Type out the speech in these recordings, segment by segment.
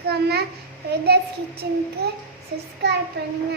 மறக்காம வேதாஸ் கிச்சனுக்கு சப்ஸ்கிரைப் பண்ணுங்க.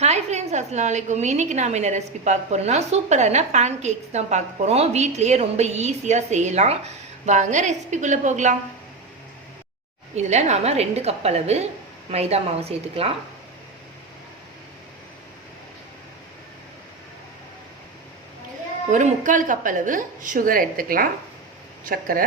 ஹாய் ஃப்ரெண்ட்ஸ், அஸ்ஸலாமு அலைக்கும். இன்னைக்கு நாம என்ன ரெசிபி பார்க்க போறோம்னா சூப்பரான பேன் கேக்ஸ் தான் பார்க்க போறோம். வீட்லயே ரொம்ப ஈஸியா செய்யலாம். வாங்க ரெசிபிக்குள்ள போகலாம். இதுல நாம 2 கப் அளவு மைதா மாவு சேர்த்துக்கலாம். ஒரு 3/4 கப் அளவு சுகர் எடுத்துக்கலாம், சர்க்கரை,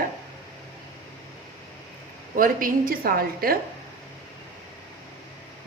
ஒரு பிஞ்ச் சால்ட்டு,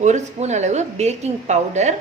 1 ஸ்பூன் அளவு பேக்கிங் பவுடர்,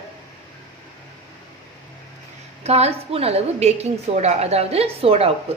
1/4 ஸ்பூன் அளவு பேக்கிங் சோடா, அதாவது சோடா உப்பு,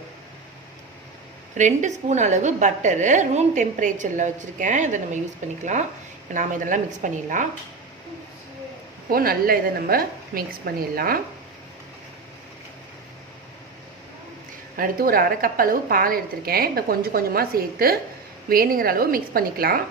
2 ஸ்பூன் அளவு பட்டரு ரூம் டெம்பரேச்சரில் வச்சுருக்கேன். இதை நம்ம யூஸ் பண்ணிக்கலாம். நாம் இதெல்லாம் மிக்ஸ் பண்ணிடலாம். இப்போது நல்லா இதை நம்ம மிக்ஸ் பண்ணிடலாம். அடுத்து ஒரு 1/2 கப் அளவு பால் எடுத்திருக்கேன். இப்போ கொஞ்சம் கொஞ்சமாக சேர்த்து வேணுங்கிற அளவு மிக்ஸ் பண்ணிக்கலாம்.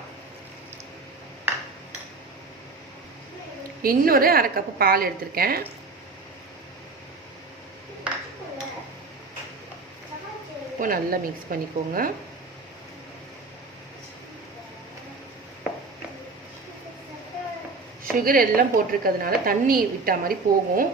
இன்னொரு 1/2 கப் பால் எடுத்திருக்கேன். இப்போ நல்லா மிக்ஸ் பண்ணிக்கோங்க. சுகர் எல்லாம் போட்டிருக்கிறதுனால தண்ணி விட்டா மாதிரி போகும்.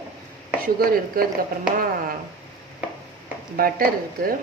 சுகர் இருக்குது, அதுக்கப்புறமா பட்டர் இருக்குது.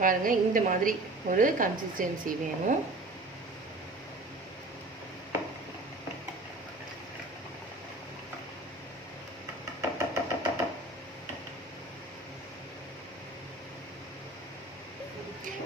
பாருங்க, இந்த மாதிரி ஒரு கன்சிஸ்டன்சி வேணும்.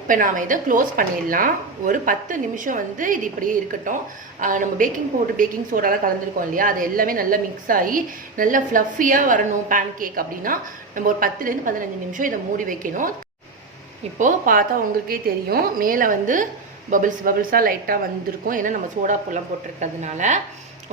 இப்போ நாம் இதை க்ளோஸ் பண்ணிடலாம். ஒரு 10 நிமிஷம் வந்து இது இப்படியே இருக்கட்டும். நம்ம பேக்கிங் பவுடர் பேக்கிங் சோடாலாம் கலந்துருக்கோம் இல்லையா, அது எல்லாமே நல்லா மிக்ஸ் ஆகி நல்லா ஃப்ளஃபியாக வரணும் பேன் கேக் அப்படின்னா நம்ம ஒரு 10லேருந்து 15 நிமிஷம் இதை மூடி வைக்கணும். இப்போது பார்த்தா உங்களுக்கே தெரியும், மேலே வந்து பபிள்ஸாக லைட்டாக வந்திருக்கும். ஏன்னா நம்ம சோடா பூலாம் போட்டிருக்கிறதுனால.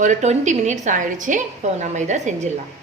ஒரு 20 மினிட்ஸ் ஆகிடுச்சு. இப்போ நம்ம இதை செஞ்சிடலாம்.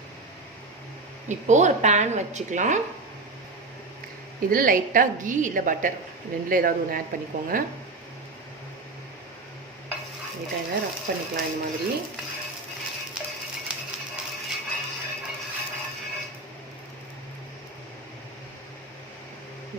இப்போது ஒரு பேன் வச்சுக்கலாம். இதில் லைட்டாக கீ இல்லை பட்டர் ரெண்டில் ஏதாவது ஒன்று ஆட் பண்ணிக்கோங்க. லைட்டாக ரப் பண்ணிக்கலாம் இந்த மாதிரி.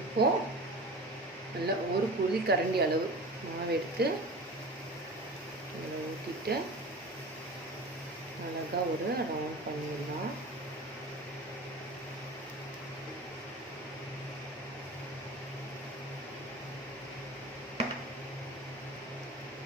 இப்போது நல்லா ஒரு புளி கரண்டி அளவு மாவு எடுத்து ஊற்றிட்டு அழகாக ஒரு ரவுண்ட் பண்ணிடலாம்.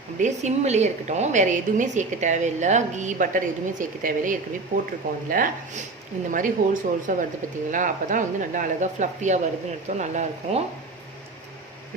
அப்படியே சிம்மிலே இருக்கட்டும். வேறு எதுவுமே சேர்க்க தேவையில்லை. கீ பட்டர் எதுவுமே சேர்க்க தேவையில்லை. ஏற்கனவே போட்டிருக்கோம். அதில் இந்த மாதிரி ஹோல்ஸாக வருது பார்த்தீங்களா, அப்போ தான் வந்து நல்லா அழகாக ஃப்ளஃபியாக வருதுன்னு எடுத்தோம், நல்லாயிருக்கும்.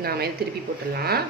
நாம் இதை திருப்பி போட்டுடலாம்.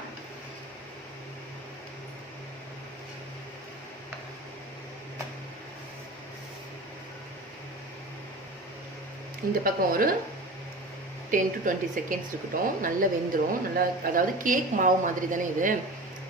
இந்த பக்கம் ஒரு 10 to 20 செகண்ட்ஸ் இருக்கட்டும். நல்லா வெந்துடும். நல்லா, அதாவது கேக் மாவு மாதிரி தானே இது,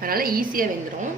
அதனால் ஈஸியாக வெந்துடும்.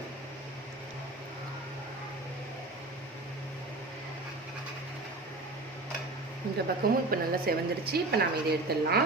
இந்த பக்கமும் இப்போ நல்லா செவந்துடுச்சு. இப்போ நாம் இதை எடுத்துடலாம்.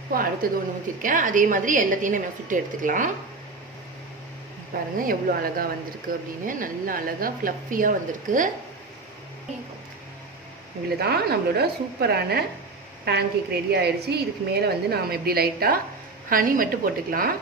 இப்போ அடுத்தது ஒன்று ஊற்றிருக்கேன். அதே மாதிரி எல்லாத்தையும் நம்ம சுட்டு எடுத்துக்கலாம். பாருங்கள் எவ்வளோ அழகாக வந்திருக்கு அப்படின்னு. நல்லா அழகாக ஃப்ளஃபியாக வந்திருக்கு. இவ்வளோ தான் நம்மளோட சூப்பரான பேன் கேக் ரெடி ஆகிடுச்சு. இதுக்கு மேலே வந்து நாம் இப்படி லைட்டாக ஹனி மட்டும் போட்டுக்கலாம்.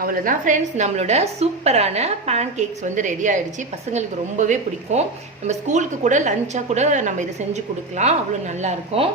அவ்வளோதான் ஃப்ரெண்ட்ஸ், நம்மளோட சூப்பரான பேன் கேக்ஸ் வந்து ரெடி ஆகிடுச்சு. பசங்களுக்கு ரொம்பவே பிடிக்கும். நம்ம ஸ்கூலுக்கு கூட லஞ்சாக கூட நம்ம இதை செஞ்சு கொடுக்கலாம். அவ்வளோ நல்லாயிருக்கும்.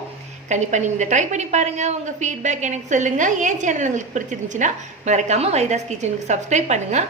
கண்டிப்பாக நீங்கள் இதை ட்ரை பண்ணி பாருங்கள். உங்கள் ஃபீட்பேக் எனக்கு சொல்லுங்கள். ஏன் சேனல் உங்களுக்கு பிடிச்சிருந்துச்சுன்னா மறக்காமல் வைதாஸ் கிச்சனுக்கு சப்ஸ்கிரைப் பண்ணுங்கள்.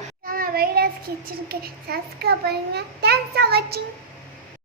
வைதாஸ் கிச்சனுக்கு சப்ஸ்கிரைப் பண்ணுங்கள். தேங்க்ஸ் ஃபார் வாட்சிங்.